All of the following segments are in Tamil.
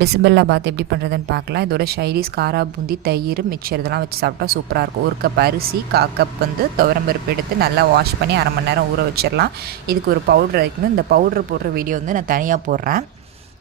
பிசிபெல்லா பாத் எப்படி பண்ணுறதுன்னு பார்க்கலாம். இதோட ஷைடிஸ் காரா பூந்தி, தயிர், மிக்சர் இதெல்லாம் வச்சு சாப்பிட்டா சூப்பராக இருக்கும். 1 கப் அரிசி, 1/4 கப் துவரம்பருப்பு எடுத்து நல்லா வாஷ் பண்ணி அரை மணி நேரம் ஊற வச்சிடலாம். இதுக்கு ஒரு பவுடர் அரைக்கணும். இந்த பவுடர் போடுற வீடியோ நான் தனியாக போடுறேன்.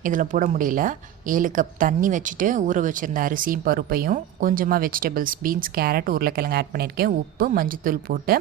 இதில் போட முடியல. 7 கப் தண்ணி வச்சுட்டு ஊற வச்சுருந்த அரிசியும் பருப்பையும் கொஞ்சமாக வெஜிடபிள்ஸ் பீன்ஸ், கேரட், உருளைக்கிழங்கு ஆட் பண்ணியிருக்கேன். உப்பு, மஞ்சத்தூள் போட்டு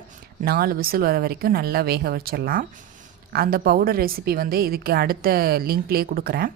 4 விசில் வர வரைக்கும் நல்லா வேக வச்சிடலாம். அந்த பவுடர் ரெசிபி இதுக்கு அடுத்த லிங்க்லேயே கொடுக்குறேன்,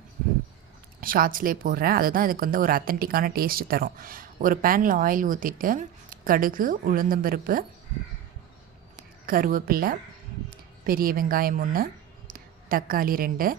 ஷார்ட்ஸ்லேயே போடுறேன். அதுதான் இதுக்கு ஒரு அத்தன்டிக்கான டேஸ்ட்டு தரும். ஒரு பேனில் ஆயில் ஊற்றிட்டு கடுகு, உளுந்தம்பருப்பு, கருவேப்பிலை, பெரிய வெங்காயம் 1, தக்காளி 2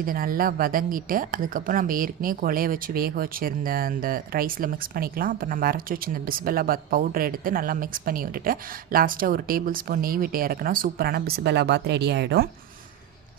இது நல்லா வதங்கிட்டு அதுக்கப்புறம் நம்ம ஏற்கனவே கொலைய வச்சு வேக வச்சுருந்த அந்த ரைஸில் மிக்ஸ் பண்ணிக்கலாம். அப்புறம் நம்ம அரைச்சி வச்சுருந்த பிசிபெல்லாபாத் பவுடர் எடுத்து நல்லா மிக்ஸ் பண்ணி விட்டுட்டு லாஸ்ட்டாக ஒரு டேபிள் ஸ்பூன் நெய் விட்டு இறக்குனா சூப்பரான பிசிபெல்லாபாத் ரெடி ஆகிடும்.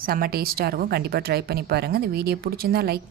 செம்ம டேஸ்ட்டாக இருக்கும். கண்டிப்பாக ட்ரை பண்ணி பாருங்கள். இந்த வீடியோ பிடிச்சிருந்தா லைக்